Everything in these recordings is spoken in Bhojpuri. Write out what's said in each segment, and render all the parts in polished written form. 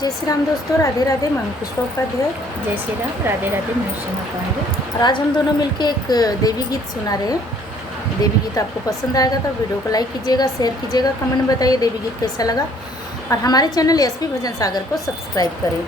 जय श्री राम दोस्तों, राधे राधे। मैं हूं पुष्पा उपाध्याय। जय श्री राम, राधे राधे। मैं सीमा पांडे। और आज हम दोनों मिलके एक देवी गीत सुना रहे हैं। देवी गीत आपको पसंद आएगा तो वीडियो को लाइक कीजिएगा, शेयर कीजिएगा, कमेंट में बताइए देवी गीत कैसा लगा। और हमारे चैनल एसपी भजन सागर को सब्सक्राइब करें।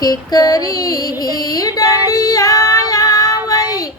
के करी ही डलिया लावई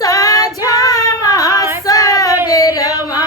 साझामा सबेरवा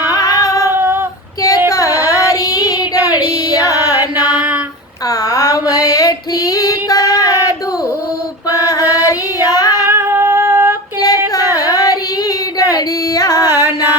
के करी डलिया ना आवे ठीक दोपहरिया के करी डलिया ना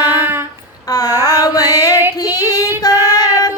आवे ठीक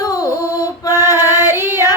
दोपहरिया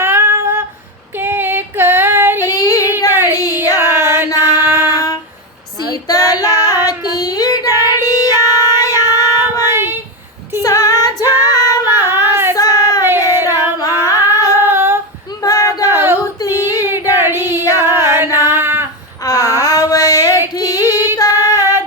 के करी डलिया ना शीतला की डलिया आवई साझावा सबेरवा भगवती डलिया ना आवे ठीक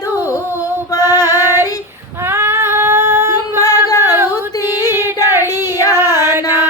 दोपहरी भगवती डलिया ना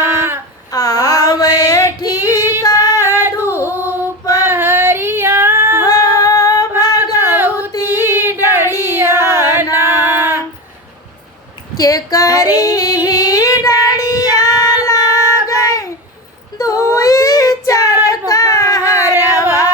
आवे ठीक दोपहरिया भगवती डलिया ना के करी डलिया लागै दुई चार कहरवा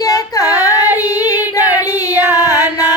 के करी डलिया ना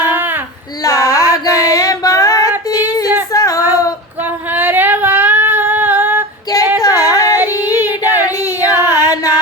लागै 3200 कहरवा के करी डलिया ना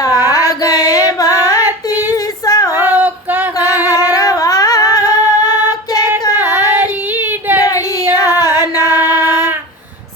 लागै 3200 कहरवा के करी डलिया ना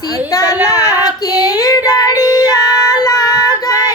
शीतला की डलिया लागै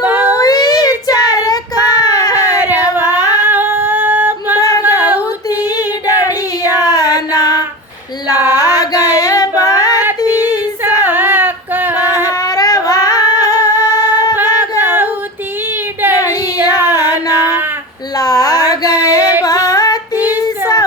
दुई चार कहरवा भगवती डलिया ना लागै 3200 कहरवा भगवती डलिया ना लागै 3200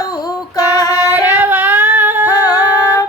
कहरवा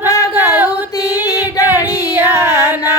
भगवती डलिया ना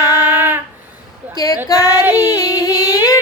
के करी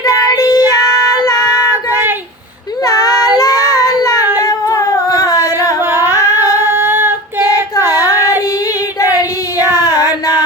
डलिया लागै लाल लाल मोहरवा के करी डलिया ना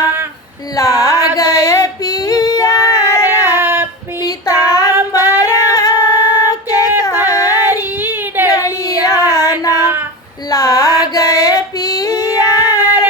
लागै पियर पीताम्बर के करी डलिया ना लागै पियर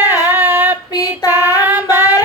पीताम्बर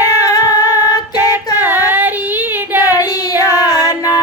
के करी डलिया ना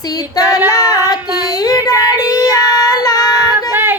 शीतला की डलिया लागै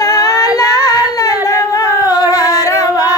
लाल लाल मोहरवा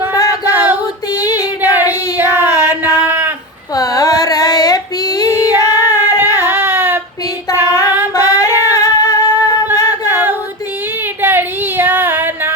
भगवती डलिया ना पर पियर पीताम्बर भगवती डलिया ना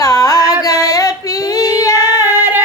लागै पियर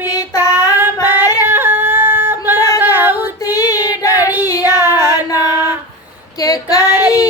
पीताम्बर भगवती डलिया ना के करी